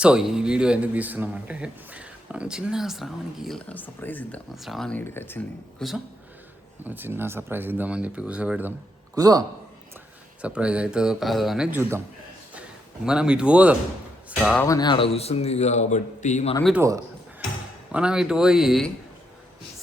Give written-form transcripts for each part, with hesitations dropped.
So ఈ video ఎందుకు తీస్తున్నామంటే మనం చిన్న శ్రావణికి ఇలా సర్ప్రైజ్ ఇద్దాం. శ్రావణి ఇక్కడికి వచ్చింది, కూర్చో, చిన్న సర్ప్రైజ్ ఇద్దామని చెప్పి కూర్చోబెడదాం. కూర్చో, సర్ప్రైజ్ అవుతుందో కాదో అనేది చూద్దాం. మనం ఇటు పోదాం. శ్రావణి ఆడ కూర్చుంది కాబట్టి మనం ఇటు పోదాం. మనం ఇటు పోయి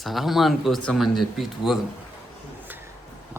సామాన్ కోసం అని చెప్పి ఇటు పోదాం.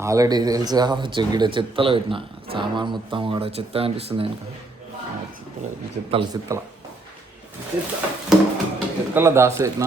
ఆల్రెడీ తెలుసు కావచ్చు, గిడ చెత్తలో పెట్టిన సామాన్ మొత్తం కూడా చెత్త అనిపిస్తుంది. చెత్తలో దాసి పెట్టిన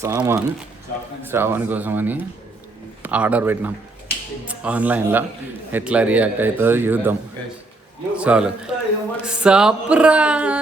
సామాన్ శ్రావణి కోసం అని ఆర్డర్ పెట్టినాం ఆన్లైన్లో. ఎట్లా రియాక్ట్ అవుతుందో చూద్దాం. చాలు, సర్ప్రైజ్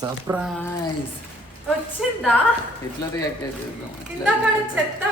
సర్ప్రైజ్ వచ్చిందా? ఎట్లా రియాక్ట్ అవుతుంది? చెత్త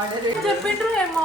అదే చెప్పిండ్రు ఏమో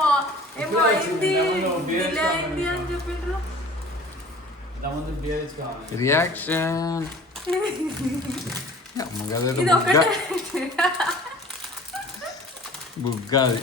ఏమో అయింది అయింది అని చెప్పిండ్రు. రియాక్షన్ బుగ్గా అది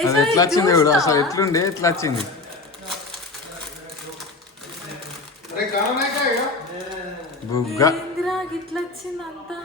ఎట్లా వచ్చింది ఇప్పుడు అసలు ఎట్లుండే ఎట్లా వచ్చింది? బుగ్గా ఇట్లా వచ్చింది అంతా.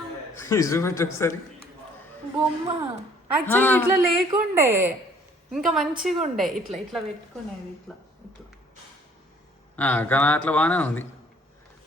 ఇసుపెట్టు ఒకసారి. బొమ్మ యాక్చువల్లీ ఇట్లా లేకుండే, ఇంకా మంచిగా ఉండే. ఇట్లా ఇట్లా పెట్టుకునేది ఇట్లా ఇట్లా. కానీ అట్లా బాగానే ఉంది,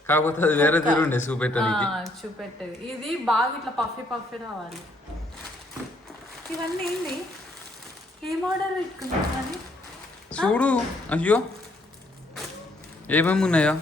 కాకపోతే అది వేరే తీరుండే చూపెట్టేది. ఇది బాగా ఇట్లా పఫీ పఫీ రావాలి. ఇవన్నీ ఏంది? ఏం ఆర్డర్ పెట్టుకున్నావు? చూడు, అయ్యో ఏమేమి ఉన్నాయో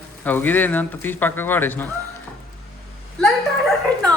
ఇదే అంత తీసి పక్కకు వాడేసినాం. లైట్ ఆర్డర్ పెట్టినా?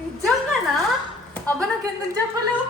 నిజంగానా? అబ్బా నాకు ఎందుకు చెప్పలేవు?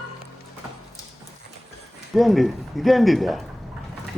ఇదేంది ఇదేంది ఇదే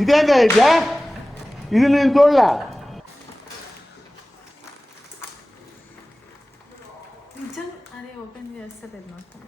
ఇదేందా ఇదే? ఇది నేను చూడలే. నిజంగా? అరే ఓపెన్ చేస్తలేదు నాకు.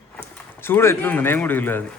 చూడు ఎట్లుంది, నేను కూడా ఇల్లు అది.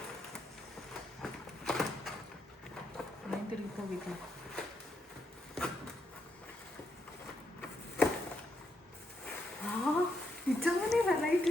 నిజంగానే లైట్.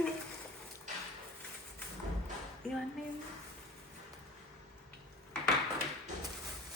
ఇవన్నీ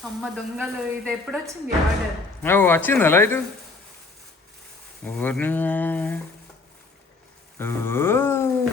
అమ్మ దొంగలు. ఇది ఎప్పుడు వచ్చింది ఆర్డర్? వచ్చిందా లైట్?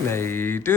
లైట్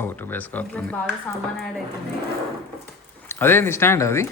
అవుట్ వేసుకోవాలి. బాగా సామాన్ యాడ్ అవుతుంది. అదేంది స్టాండ్ అది?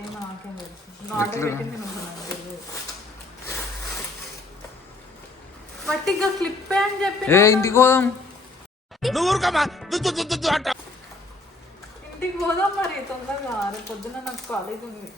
ఏమో నాకేం తెలుసు. ఆర్డర్ పెట్టింది వట్టిగా క్లిప్ అని చెప్పి. ఇంటికి పోదాం. ఇంటికి పోదాం మరి తొందరగా. రేపు పొద్దున నాకు కాలేజ్ ఉంది.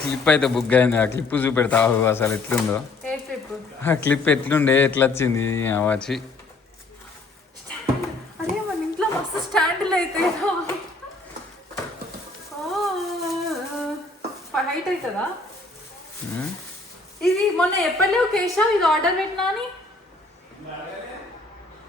క్లిప్ అయితే బుక్ అయింది. ఆ క్లిప్ చూపెడతావు అసలు ఎట్లుందో. ఏ క్లిప్? ఆ క్లిప్ ఎట్లుండే, ఎట్లా వచ్చింది వచ్చి? అరే మన ఇంట్లో మస్తు స్టాండ్లు అయితే హైట్ అవుతుందా? ఇది మొన్న చెప్పలేవు కేశవ్, ఇది ఆర్డర్ పెట్టినా అని.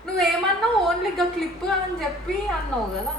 నువ్వేమన్నావు? ఓన్లీ క్లిప్ అని చెప్పి అన్నావు కదా.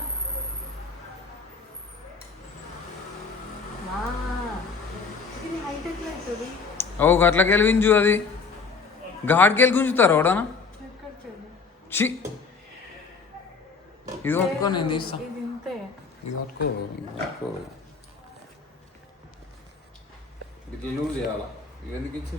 ఇది హైట్ ఎట్లా అవుతుంది? అట్లా గెలివించు. అది గాడికి వెళ్ళి గుంజుతారు ఎవడనా? చి, ఇది పట్టుకో, నేను తీస్తా. ఇది ఇంతే. ఇది పట్టుకో, ఇది పట్టుకో. ఇట్లా లూజ్ చేయాలా? ఇది ఎందుకు ఇచ్చి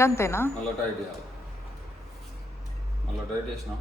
గంతేనా? మళ్ళీ టైట్ చేయాలి. మళ్ళీ టైట్ చేసినా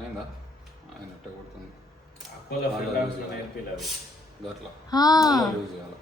అయిందా? అయినట్టే కొడుతుంది. అట్లా లూజ్ చేయాలి.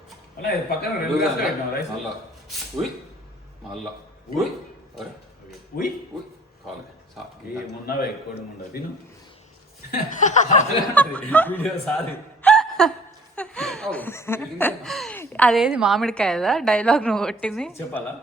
అదేది మామిడికాయదా డైలాగ్ నువ్వు కొట్టింది? చెప్పాలా?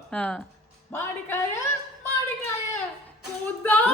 మామిడికాయ మామిడికాయ చూద్దాం,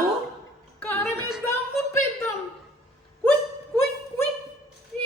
కారం వేద్దాం, ఉప్పు వేద్దాం.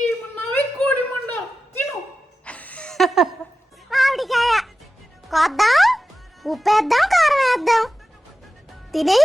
ఏమన్నావే కోడి ముండ? తిను. మామిడికాయ కొద్దాం, ఉప్పు వేద్దాం, కారం వేద్దాం. తినే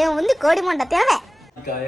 ఏముంది కోడి మంట తేవే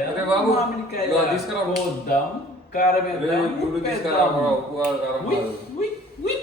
అరే బాబు, మామిడికాయ ఇదిగో తీసుకురా. పోద్దాం, కారం వేద్దాం, గుడ్డు ఉప్పు తీసుకురా, వేద్దాం. ఉప్పు కాదు, కారం ఉయ్, కాదు. ఉయ్, ఉయ్.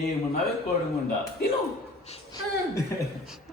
ఏమున్నావే కోడిముండ తిను.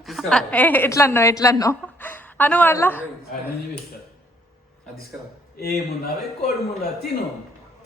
తీసుకురా. ఎట్లన్నో అను వాళ్ళ అది చూపిస్తా. అది తీసుకురా. ఏమున్నావే కోడిముండ తిను.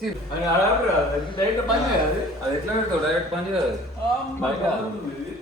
తిను. అని అడగరు కదా, అది డైరెక్ట్ పని చేయాలి అది. అది ఎట్లా పెడతావు? డైరెక్ట్ పని చేయదు అది. అమ్మ, బయట. బాగుంది ఇది.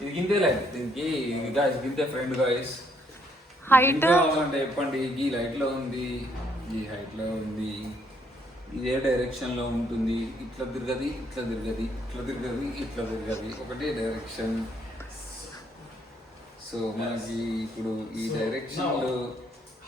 ఇది గింతేలే, దీనికి ఇది గాయస్ గింతే ఫ్రెండ్ గాయస్. హైట్ కావాలంటే చెప్పండి. ఈ లైట్ లో ఉంది, ఈ హైట్ లో ఉంది, ఇదే డైరెక్షన్ లో ఉంటుంది. ఇట్లా తిరగది, ఇట్లా తిరగది, ఇట్లా తిరగది, ఇట్లా తిరగది, ఒకటే డైరెక్షన్. సో మనకి ఇప్పుడు ఈ డైరెక్షన్ లో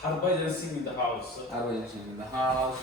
Harbhajan in the house. Harbhajan in the house.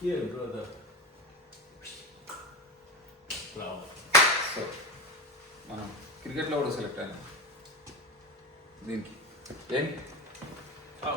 Here, brother. Wow. So మనం క్రికెట్లో కూడా సెలెక్ట్ అయ్యాం దీనికి. ఏంటి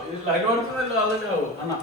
ఇది లైట్ పడుతుంది ఆల్రెడీ అన్న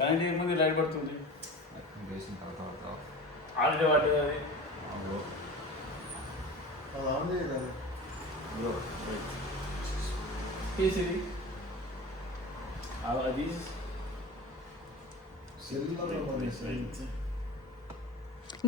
కరెంట్ ఏముంది లైట్ పడుతుంది వేసిన తర్వాత పడతావు. ఆల్రెడీ పడుతుంది అది కేసరి అది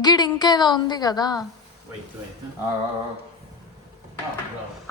గిడ్ ఇంకేదో ఉంది కదా. వైట్ వైట్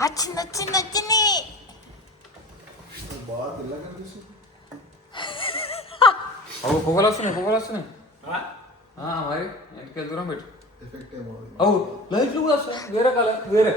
వచ్చింది అవు పువ్వులు వస్తున్నాయి. మరి ఇంటికి దూరం పెట్టు. అవు లైట్లు కూడా వస్తాయి, వేరే కలర్ వేరే.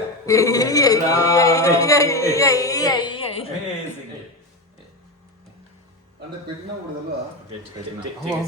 అంటే పెట్టినప్పుడు కదా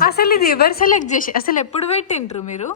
అసలు ఇది ఎవరు సెలెక్ట్ చేసి అసలు ఎప్పుడు పెట్టిండ్రు మీరు?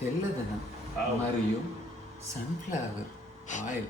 తెల్లదనం మరియు సన్ఫ్లవర్ ఆయిల్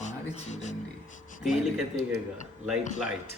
వాడి చూడండి. తేలిక తీగగా లైట్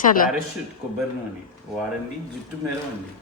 చలో పారాషూట్ కొబ్బరి నూనె వాడండి, జుట్టు మెరవండి.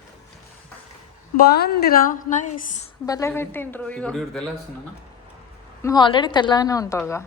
బాగుందిరా, నైస్, భలే పెట్టిండ్రు. ఇగో ఇప్పుడు ఇప్పుడు తెల్లస్తున్నానా? నువ్వు ఆల్రెడీ తెల్లగానే ఉంటావుగా.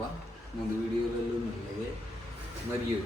వా ముందు వీడియోలలో నల్లవే మరియు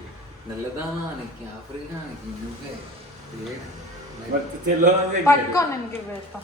నల్లదానికి ఆఫ్రికానికి నువ్వే పట్టుకో, నేను ఇవ్వేస్తా.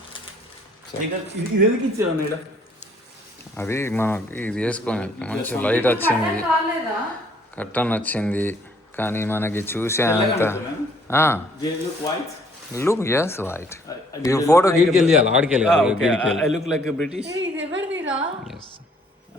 ఇది ఎందుకు ఇచ్చావు ఇక్కడ? అది మనకి ఇది వేసుకొని మంచి లైట్ వచ్చింది, రాలేదా? కట్టన్ వచ్చింది, కానీ మనకి చూసే అంత వైట్ లుక్ ఎస్ వైట్. ఈ ఫోటో గీడికి వెళ్ళాలి, ఆడికి వెళ్ళాలి. I look like a British. ఇది ఎవరిదిరా?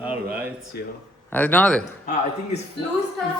ఆల్రైట్ యో. అది నాదే. I think is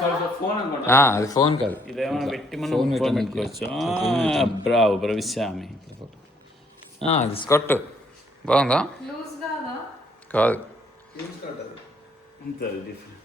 for the phone అనుకుంటా. అది ఫోన్ కాదు, ఇదేమన్నా పెట్టి మనం ఫోన్ ఫోన్ పెట్టడానికి. పెట్టుకోవచ్చు. బ్రావో బ్రవిస్వామి. అది స్కర్ట్ బాగుందా? లూజ్ కాదా? కాదు, ఉంటుంది different.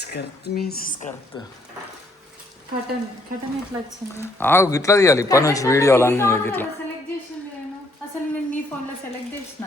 Skirt means skirt. Cotton ఎట్లా వచ్చింది? ఆగు ఇట్లా తీయాలి ఇప్పటి నుంచి వీడియోలు అన్నీ ఇట్లా. సెలెక్ట్ చేసింది నేను, అసలు నేను నీ ఫోన్ లో సెలెక్ట్ చేసిన.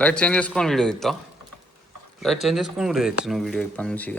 లైట్ చేంజ్ చేసుకొని వీడియో తీస్తా. లైట్ చేంజ్ చేసుకొని కూడా తెచ్చు నువ్వు వీడియో ఇప్పటి నుంచి ఇక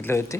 ఇట్లా పెట్టి.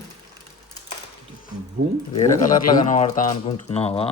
వేరే కలర్లో కనబడతా అనుకుంటున్నావా?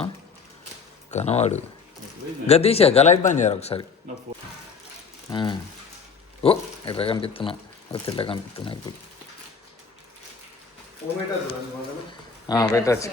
కనవాడు గద్దీసా గలైట్ బంద్ చేయరు ఒకసారి. ఓ ఎట్లా కనిపిస్తున్నావు? తెల్ల కనిపిస్తున్నావు ఇప్పుడు. పెట్టచ్చు.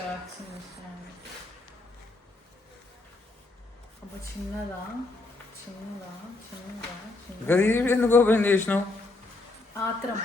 చిన్నదా గది ఎందుకు ఓపెన్ చేసినావు? ఆత్రం.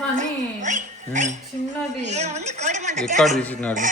కానీ చిన్నది ఎక్కడ తీసినాడు?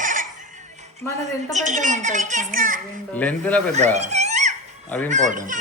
మనది ఎంత పెద్దగా ఉంటుంది కానీ విండో లెంత్ లా పెద్ద, అది ఇంపార్టెంట్.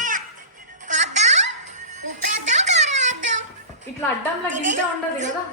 ఇట్లా అడ్డంలో గింత ఉండదు కదా,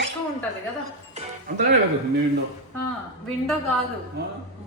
ఎక్కువ ఉంటది కదా. అంతనే కదా విండో. విండో కాదు,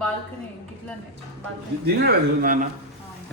బాల్కనీ. ఇట్లానే బాల్కనీ. దీనే కదా నాన్న.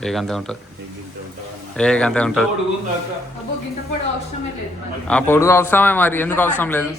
ఏకంతే ఉంటుంది, ఏకంతే ఉంటుంది. అబ్బో గింత కూడా అవసరమే లేదు మరి. ఆ పొడుగు అవసరమే మరి, ఎందుకు అవసరం లేదు?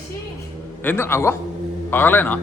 ఎందుకు అగో పగలేనా?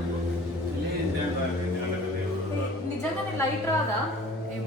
నిజంగానే లైట్ రాదా?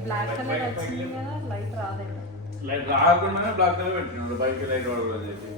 బ్లాక్ కలర్ వచ్చింది కదా, లైట్ రాదే. లైట్ రాకుండానే బ్లాక్ కలర్ పెట్టినాడు బైక్ లైట్ వాడకూడదని చెప్పి.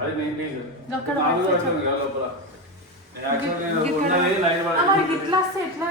అది నేను లేదు. అక్కడ నాలుగు పడుతుంది కదా లోపల. ఉన్నది లైట్ మరి ఇట్లా వస్తే ఎట్లా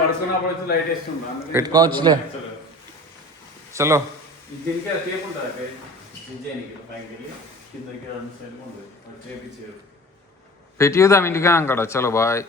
పడుకున్నప్పుడు వచ్చి లైట్ వేస్తుందా? పెట్టుకోవచ్చులే. చలో దీనికి టేప్ ఉంటుంది అక్కడ డిజైన్కి పైకి వెళ్ళి కిందకి రెండు సైడ్గా ఉంటుంది అది చేపించారు. పెట్టి చూద్దాం ఇంటికి అక్కడ. చలో bye.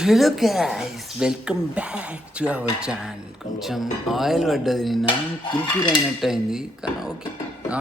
Hello guys, welcome back to our channel. కొంచెం ఆయిల్ పడ్డది నిన్న, కుల్పీర్ అయినట్టు అయింది కానీ ఓకే.